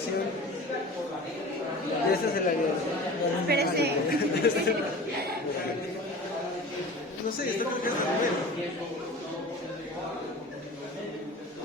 transición. Y este es el área. Espérese. No sé, esto creo que es primero.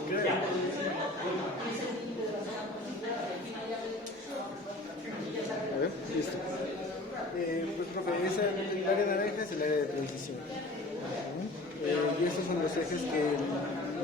Creo. A ver, listo. Pues profe, el área naranja es el área de transición. Y estos son los ejes que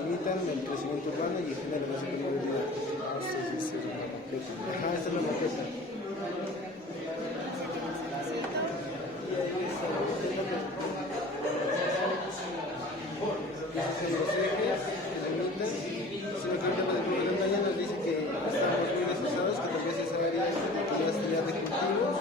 limitan el crecimiento urbano y generan esa movilidad. Ajá, esta es la maqueta. Y ahí está la maqueta. Los ejes que limitan, si no cambiamos el número de año, nos dice que estamos muy desfasados, que tal vez esa área que ya estaría de cultivos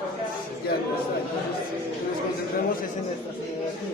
ya no está. Entonces, nos concentramos es en esta zona de aquí,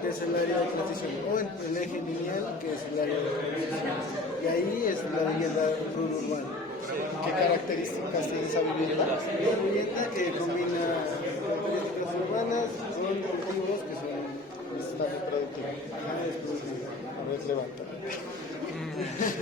que es el área de transición, o en el eje lineal, que es el área de transición. Y ahí es la vivienda urbana. ¿Qué características tiene esa vivienda? La vivienda que combina características urbanas con cultivos que son Está muy productiva. es productiva. A ver, levántalo.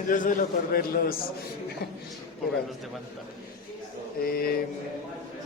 Yo solo por verlos. Por verlos levantar.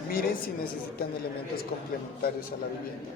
Miren si necesitan elementos complementarios a la vivienda,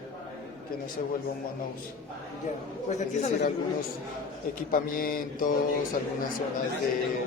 que no se vuelva un monouso. Ya, pues Es aquí son decir, los algunos equipamientos, algunas zonas de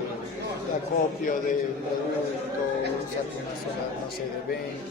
acopio de productos, algunas zonas, no sé, de venta,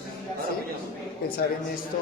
¿sí? Pensar en esto,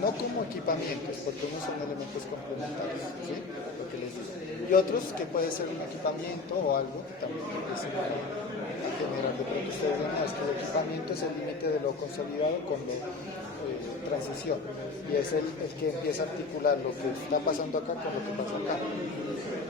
no como equipamientos, porque unos son elementos complementarios, ¿sí? Lo que les digo. Y otros que puede ser un equipamiento o algo que también es general de pronto ustedes ven, no, es que el equipamiento es el límite de lo consolidado con lo transición, y es el que empieza a articular lo que está pasando acá con lo que pasa acá,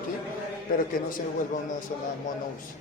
¿sí? Pero que no se vuelva una zona monouso,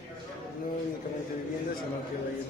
no únicamente viviendas, sino que hay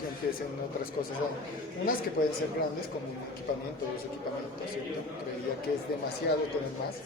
que empiecen otras cosas ahí. Unas que pueden ser grandes como un equipamiento, dos equipamientos, ¿cierto? Creería que es demasiado tener más,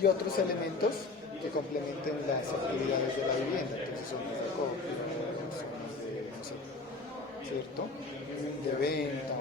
y otros elementos que complementen las actividades de la vivienda, entonces zonas de acopio, zonas de, no sé, ¿cierto? De venta,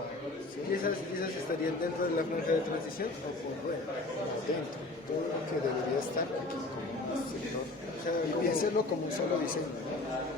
¿sí? ¿Y esas estarían dentro de la franja de transición o por fuera? Adentro, todo lo que debería estar aquí como un sector. O sea, Y como- piénselo como un solo diseño, ¿no?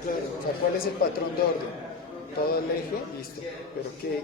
Claro. O sea, ¿cuál es el patrón de orden? Todo el eje, listo. Pero ¿qué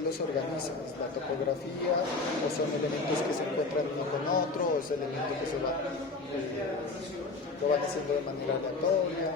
los organiza? ¿Es la topografía? ¿O son elementos que se encuentran uno con otro? ¿O es elemento que se va, lo van haciendo de manera aleatoria?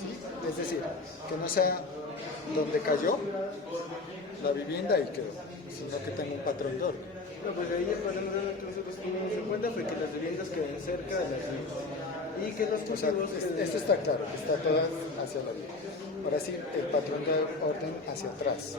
¿Sí? Es decir, que no sea donde cayó la vivienda y quedó, sino que tenga un patrón de orden. No, pues ahí el problema que nosotros tuvimos en cuenta fue que las viviendas queden cerca de las vías y que los O sea, cultivos queden- esto está claro, está toda hacia la vía. Ahora sí, el patrón de orden hacia atrás.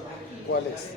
¿Cuál es?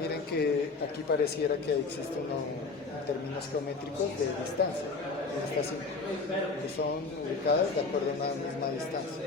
Miren que aquí pareciera que existe en términos geométricos de distancia en esta cinta, que son ubicadas de acuerdo a una misma distancia.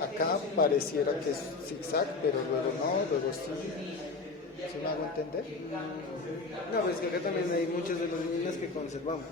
Acá pareciera que es zigzag, pero luego no, luego sí. ¿Sí me hago entender? No, pues que acá también hay muchas de las viviendas que conservamos,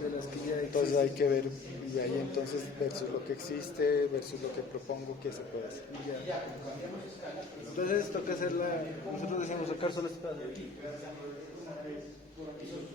de las que ya Entonces existen. hay que ver, y ahí entonces versus lo que existe, versus lo que propongo, qué se puede hacer. Ya. Entonces toca hacerla, nosotros decíamos sacar solo este pedazo de aquí.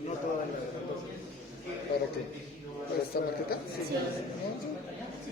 No toda la... ¿Para qué? ¿Para esta maqueta? Sí.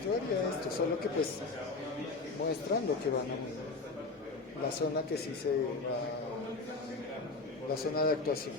Yo haría esto, solo que pues muestran lo que van a la zona que sí se va, la zona de actuación.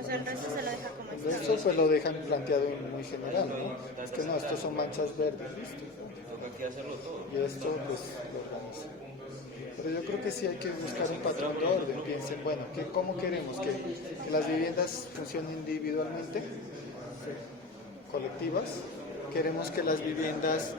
O sea, el resto se lo deja como El está. resto pues lo dejan planteado en muy general, ¿no? Es que no, estos son manchas verdes, ¿listo? Y esto pues lo vamos. Pero yo creo que sí hay que buscar un patrón de orden. Piensen, bueno, ¿cómo queremos que las viviendas funcionen individualmente? Colectivas. Queremos que las viviendas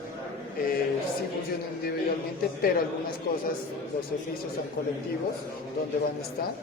sí funcionen individualmente, pero algunas cosas, los servicios son colectivos, ¿dónde van a estar?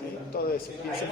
¿Sí? Todo eso. Piensen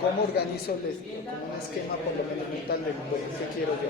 cómo organizo como un esquema por lo menos mental de bueno, qué quiero yo.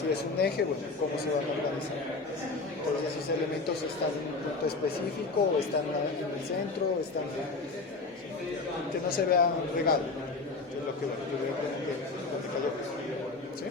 Si es un eje, bueno, ¿cómo se van a organizar? Entonces esos elementos están en un punto específico, o están en el centro, o están que no se vea regado. Es lo que yo veo que cayó. ¿Sí?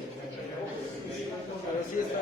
Ahora sí está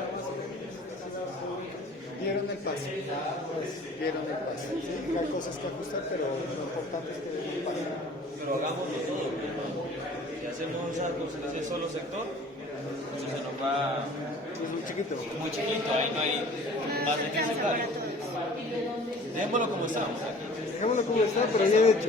Vieron el paso. Vieron el paso. Sí, hay cosas que ajustar, pero lo importante es que vean el paso. Pero hagámoslo todo. Si hacemos algo en ese solo sector, Entonces nos va Es muy chiquito. muy chiquito, ahí no hay más de 15 alcanza para hectáreas. todos. Dejémoslo como estamos aquí. Dejémoslo como está, pero bien hecho.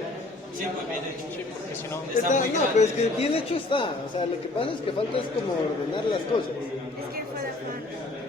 Sí, muy bien hecho, sí, porque si no Está, está muy no, grande. pero es que bien hecho está. O sea, lo que pasa es que falta es como ordenar las cosas. Es que fue de afán.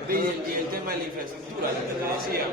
Y el tema de la infraestructura, lo que te decía,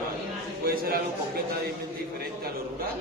puede ser algo completamente diferente a lo rural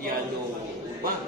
y a lo urbano,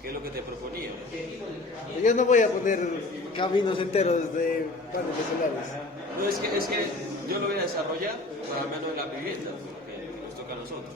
que es lo que te proponía. Yo no voy a poner caminos enteros de paneles solares. No, es que yo lo voy a desarrollar para menos la vivienda, porque nos toca a nosotros.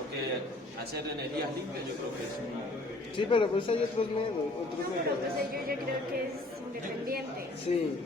Porque hacer energías limpias yo creo que es una... Sí, pero pues hay otros métodos. Otros No, pero métodos. pues yo creo que es independiente. Sí.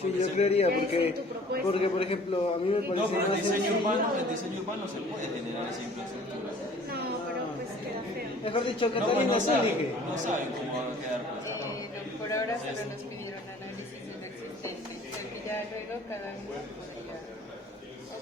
Sí, yo creería, Ya es porque, en tu propuesta. porque por ejemplo, a mí me No, parece pero más sencillo. el diseño urbano se puede generar esa infraestructura. No, pero pues queda feo. Mejor dicho, No, Catalina, no tú saben, elige. no saben cómo va a quedar. Pues. No, por ahora solo nos pidieron análisis de lo existente, o sea que ya luego cada uno podría,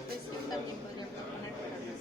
pues sí, también podría proponer, pero no.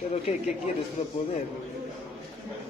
¿Pero qué quieres proponer?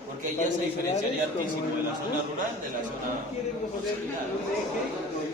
Porque ya se diferenciaría altísimo de la zona rural de la zona... Quieren proponer un eje con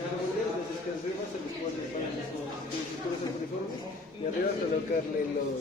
árboles, los que arriba se les ponen con estructuras uniformes y arriba colocarle los...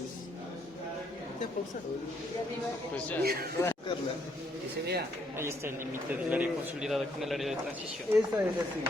Ya pausa. Pues ya. Carla, Que se vea. Ahí está el límite del área consolidada con el área de transición. esta es así.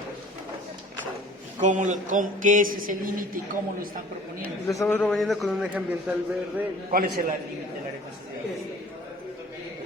¿Qué es ese límite y cómo lo están proponiendo? Lo estamos proponiendo con un eje ambiental verde. ¿Cuál es el límite del área consolidada?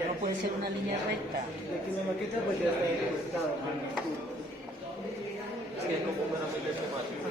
No puede ser una línea recta. Aquí en la maqueta pues ya está conectado con el escudo.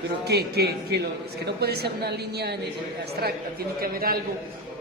¿Pero es que no puede ser una línea abstracta, tiene que haber algo.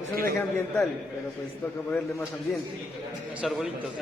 Es un eje ambiental, pero pues toca ponerle más ambiente. Los arbolitos.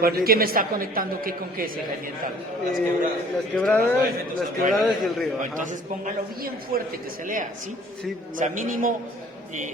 Bueno, ¿y qué me está conectando qué con qué ese eje ambiental? Las quebradas y el río. No, Ajá. entonces póngalo bien fuerte, que se lea, ¿sí? Sí, O sea, mínimo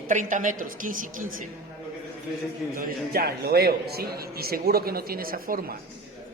30 metros, 15 y 15. Sí, sí, sí, Entonces, sí. ya, lo veo, ¿sí? Y seguro que no tiene esa forma,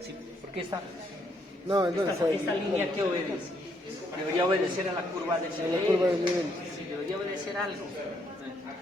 ¿sí? Porque No, entonces esta línea que obedece, debería obedecer a la curva del la curva del nivel. Sí, debería obedecer algo.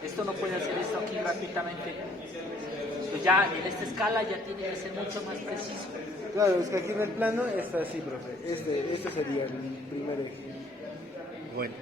Esto no puede hacer esto aquí gratuitamente. Pues ya en esta escala ya tiene que ser mucho más preciso. Claro, es que aquí en el plano está así, profe. Este sería el primer eje. Bueno,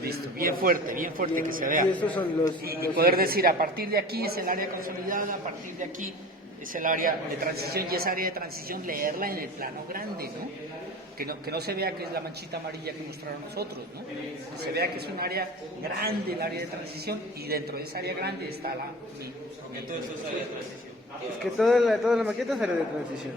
listo, bien fuerte que se vea. Y estos son los... Y poder decir, a partir de aquí es el área consolidada, a partir de aquí es el área de transición, y esa área de transición leerla en el plano grande, ¿no? Que no se vea que es la manchita amarilla que mostraron nosotros, ¿no? Que se vea que es un área grande, el área de transición, y dentro de esa área grande está Entonces eso es área de transición. Es que toda la maqueta es área de transición.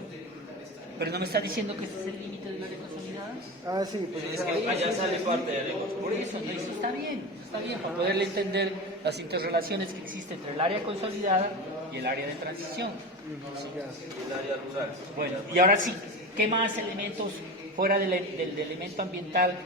Pero no me está diciendo que ese es el límite del área consolidada. Ah, sí, pues Es que allá sale parte de la Por eso, no, eso está bien, para poderle entender las interrelaciones que existen entre el área consolidada y el área de transición. el área rural. Bueno, y ahora sí, ¿qué más elementos fuera del elemento ambiental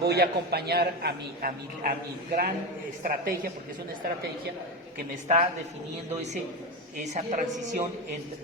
voy a acompañar a mi gran estrategia, porque es una estrategia que me está definiendo esa transición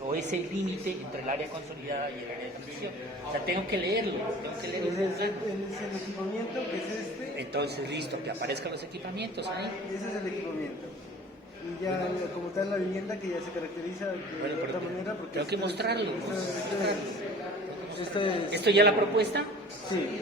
o ese límite entre el área consolidada y el área de transición? O sea, tengo que leerlo. ese es el equipamiento, que es este. Entonces, listo, que aparezcan los equipamientos ahí. Ese es el equipamiento. Y ya como tal la vivienda que ya se caracteriza de otra manera. Porque Tengo que mostrarlo. Esto es... ¿Esto ya la propuesta? Sí.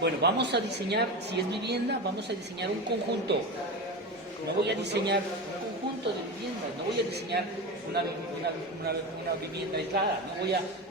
Bueno, vamos a diseñar, si es vivienda, vamos a diseñar un conjunto. No voy a diseñar un conjunto de viviendas, no voy a diseñar una vivienda aislada,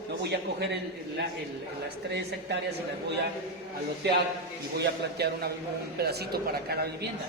no voy a coger las 3 hectáreas y las voy a lotear y voy a plantear un pedacito para cada vivienda.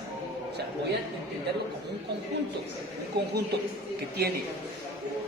O sea, voy a entenderlo como un conjunto que tiene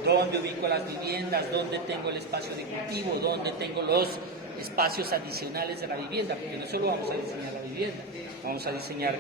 dónde ubico las viviendas, dónde tengo el espacio de cultivo, dónde tengo los espacios adicionales de la vivienda, porque no solo vamos a diseñar la vivienda, vamos a diseñar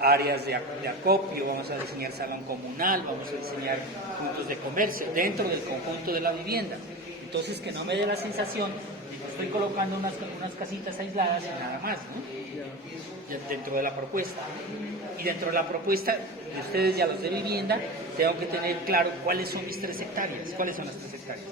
áreas de acopio, vamos a diseñar salón comunal, vamos a diseñar puntos de comercio dentro del conjunto de la vivienda. Entonces, que no me dé la sensación de que estoy colocando unas casitas aisladas y nada más, ¿no? Dentro de la propuesta. Y dentro de la propuesta de ustedes y a los de vivienda, tengo que tener claro cuáles son mis 3 hectáreas. ¿Cuáles son las 3 hectáreas?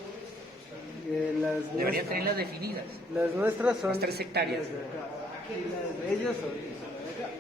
Deberían tenerlas definidas. Las nuestras son... Las 3 hectáreas. las de acá. Y las de ellos son de acá.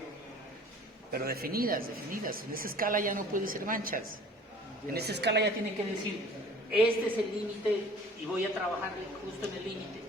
Pero definidas. En esa escala ya no puede ser manchas. En esa escala ya tiene que decir, este es el límite y voy a trabajar justo en el límite.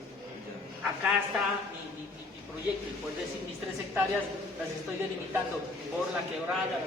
Acá está mi proyecto, y puedes decir mis 3 hectáreas las estoy delimitando por la quebrada,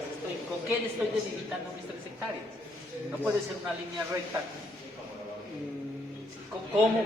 ¿con qué le estoy delimitando mis 3 hectáreas? No puede ser una línea recta. ¿Cómo?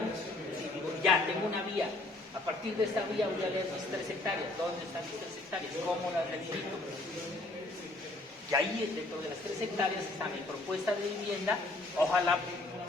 Si digo, ya, tengo una vía, a partir de esta vía voy a leer mis 3 hectáreas, ¿dónde están mis 3 hectáreas? ¿Cómo las delimito? Y ahí dentro de las 3 hectáreas está mi propuesta de vivienda, ojalá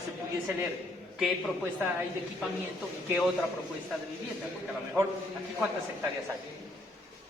se pudiese leer qué propuesta hay de equipamiento y qué otra propuesta de vivienda, porque a lo mejor aquí cuántas hectáreas hay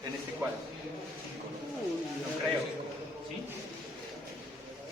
en este cuadro. No creo, ¿sí?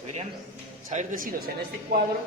Deberían saber decir, o sea, en este cuadro,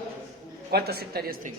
¿cuántas hectáreas tengo?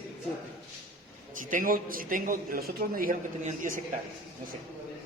Si tengo, los otros me dijeron que tenían 10 hectáreas, no sé,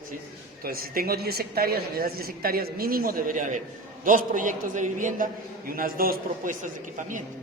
¿sí? Entonces, si tengo 10 hectáreas, en esas 10 hectáreas mínimo debería haber 2 proyectos de vivienda y unas 2 propuestas de equipamiento.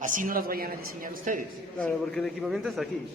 Así no las vayan a diseñar ustedes. Claro, porque el equipamiento está aquí.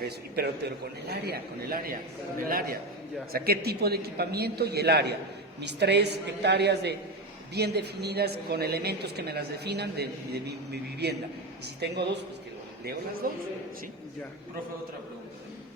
Eso, pero con el área. O sea, ¿qué tipo de equipamiento y el área? Mis 3 hectáreas bien definidas con elementos que me las definan de mi vivienda. Y si tengo 2, pues que leo las 2, ¿sí? Ya. Profe, otra pregunta.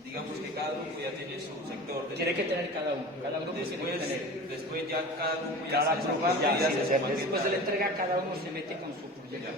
Digamos que cada grupo ya tiene su sector. Tiene que tener cada uno. Cada grupo tiene que tener. Después ya cada grupo ya Cada hace su grupo parte ya, y sí, hace o su sea, parte. después de la entrega cada uno se mete con su proyecto.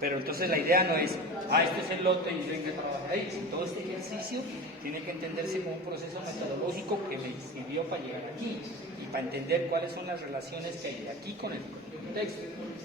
Pero entonces la idea no es, este es el lote y yo hay que trabajar ahí. Todo este ejercicio tiene que entenderse como un proceso metodológico que me sirvió para llegar aquí y para entender cuáles son las relaciones que hay de aquí con el contexto.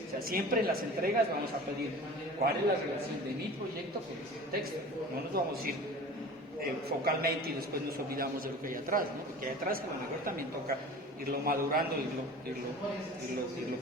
O sea, siempre en las entregas vamos a pedir cuál es la relación de mi proyecto con el contexto. No nos vamos a ir focalmente y después nos olvidamos de lo que hay atrás, ¿no? Porque hay atrás a lo mejor también toca irlo madurando, irlo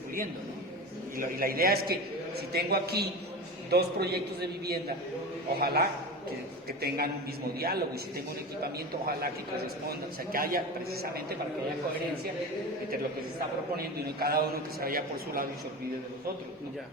puliendo, ¿no? Y la idea es que si tengo aquí 2 proyectos de vivienda, ojalá que tengan un mismo diálogo, y si tengo un equipamiento, ojalá que corresponda, o sea, que haya precisamente para que haya coherencia entre lo que se está proponiendo y no cada uno que se vaya por su lado y se olvide de los otros, ¿no? Ya.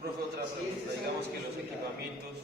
Profe, otra pregunta. Digamos que los equipamientos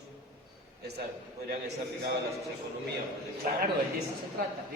podrían estar ligados a la socioeconomía. Claro, de eso se trata,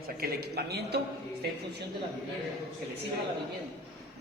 O sea, que el equipamiento esté en función de la vivienda, que le sirva a la vivienda.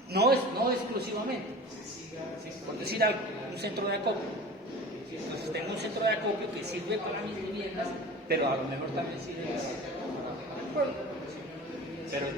No exclusivamente. ¿Sí? Por decir algo, un centro de acopio. Entonces tengo un centro de acopio que sirve para mis viviendas, pero a lo mejor también sirve para el pueblo.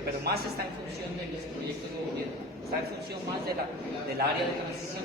Pero más está en función de los proyectos de vivienda, está en función más del área de transición.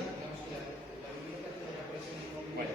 Bueno,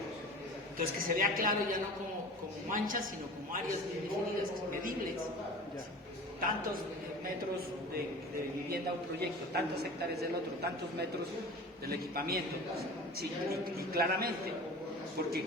entonces que se vea claro ya no como manchas, sino como áreas bien definidas, medibles. Tantos metros de vivienda o proyecto, tantos hectáreas del otro, tantos metros del equipamiento. Sí, y claramente, porque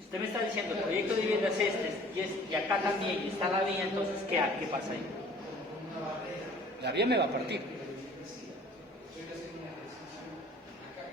usted me está diciendo el proyecto de vivienda es y acá también y está la vía, entonces ¿qué pasa ahí? La vía me va a partir.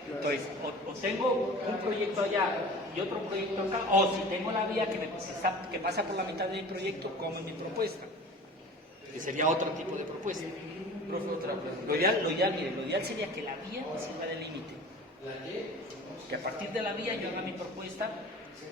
Entonces, o tengo un proyecto allá y otro proyecto acá, o si tengo la vía que pasa por la mitad de mi proyecto, como en mi propuesta, que sería otro tipo de propuesta. Lo ideal sería que la vía me sirva de límite, que a partir de la vía yo haga mi propuesta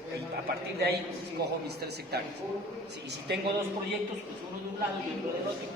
y a partir de ahí escojo mis 3 hectáreas. Y si tengo 2 proyectos, pues uno de un lado y otro del otro.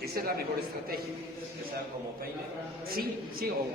Esa es la mejor estrategia. Que sea como peine. Sí, o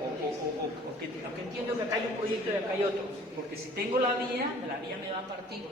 que entiendo que acá hay un proyecto y acá hay otro. Porque si tengo la vía me va a partir.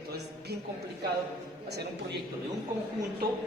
Entonces es bien complicado hacer un proyecto de un conjunto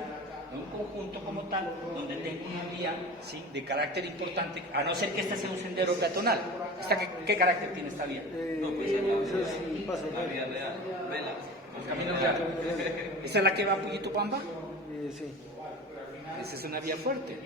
como tal, donde tengo una vía, ¿sí?, de carácter importante, a no ser que este sea un sendero peatonal. ¿Qué carácter tiene esta vía? No, pues Eso es un paso la vía real. Vela. El camino real. ¿Esta es la que va a Puyitupamba? Sí. Esa es una vía fuerte.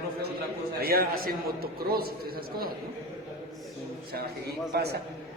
Profe, otra cosa. Ahí hacen motocross y todas esas cosas, ¿no? O sea, ahí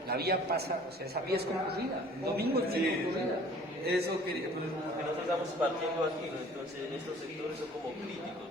la vía pasa, o sea, esa vía es concurrida. El domingo es muy concurrida. Eso quería, pero nosotros estamos partiendo aquí, ¿no? Entonces estos sectores son como críticos.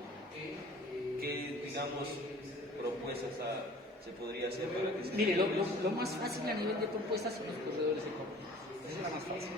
¿Qué, digamos, propuestas se podría hacer para que se... Mire, lo más fácil a nivel de propuestas son los corredores ecológicos. Esa es la más fácil.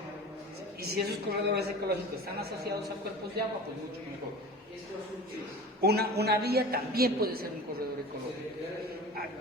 Y si esos corredores ecológicos están asociados a cuerpos de agua, pues mucho mejor. Una vía también puede ser un corredor ecológico.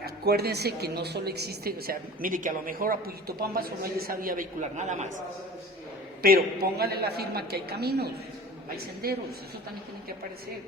Acuérdense que no solo existe, o sea, mire que a lo mejor a Puyitupamba solo hay esa vía vehicular, nada más. Pero póngale la firma que hay caminos, hay senderos, eso también tiene que aparecer.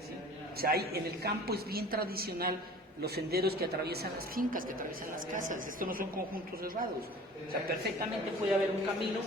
¿Sí? O sea, en el campo es bien tradicional los senderos que atraviesan las fincas, que atraviesan las casas. Estos no son conjuntos cerrados. O sea, perfectamente puede haber un camino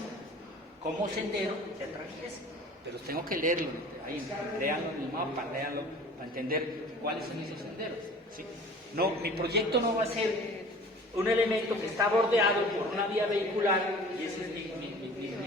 como sendero que atraviese, pero tengo que leerlo. Ahí, léanlo en el mapa, léanlo para entender cuáles son esos senderos. ¿Sí? No, mi proyecto no va a ser un elemento que está bordeado por una vía vehicular y ese es mi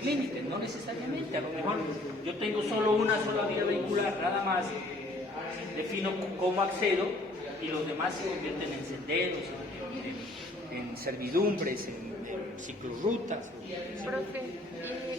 límite, no necesariamente. A lo mejor yo tengo solo una sola vía vehicular, nada más defino cómo accedo y los demás se convierten en senderos, en servidumbres, en ciclorrutas. Profe,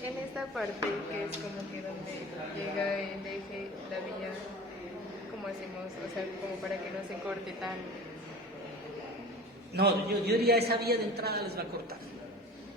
y en esta parte que es como que donde llega el eje, la vía, ¿cómo hacemos? O sea, como para que no se corte tan... No, yo diría esa vía de entrada les va a cortar.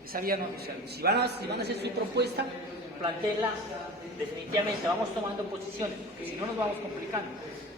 Esa vía no, o sea, si van a hacer su propuesta, plantéenla definitivamente, vamos tomando posiciones, porque si no nos vamos complicando,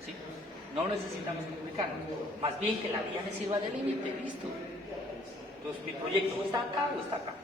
¿sí? No necesitamos complicarnos, más bien que la vía me sirva de límite, listo. Entonces mi proyecto está acá o está acá.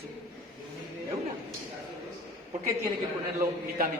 ¿Sí? De una. ¿Por qué tiene que ponerlo mitad?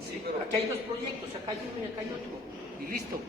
Sí, aquí hay dos proyectos, acá hay uno y acá hay otro, y listo.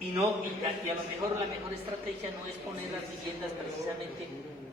Y a lo mejor la mejor estrategia no es poner las viviendas precisamente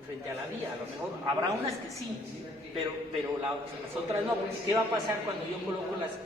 frente a la vía. A lo mejor habrá unas que sí, pero las otras no. Porque ¿qué va a pasar cuando yo coloco las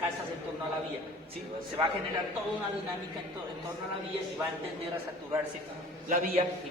casas en torno a la vía? ¿Sí? Se va a generar toda una dinámica en torno a la vía y va a tender a saturarse la vía. ¿Y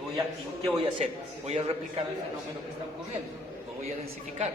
qué voy a hacer? Voy a replicar el fenómeno que está ocurriendo. Lo voy a densificar.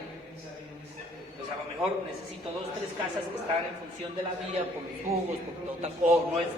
Pues a lo mejor necesito 2 o 3 casas que están en función de la vía por los jugos, o no es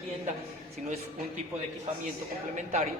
vivienda, sino es un tipo de equipamiento complementario,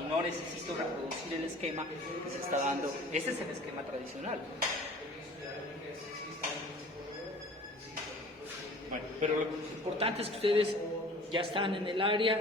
y no necesito reproducir el esquema que se está dando. Ese es el esquema tradicional. Bueno, pero lo importante es que ustedes ya están en el área,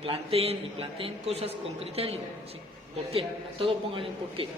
planteen cosas con criterio. ¿Sí? ¿Por qué? A todo pónganle un por qué.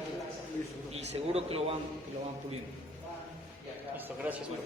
Y seguro que lo van puliendo. Listo, gracias. Bueno,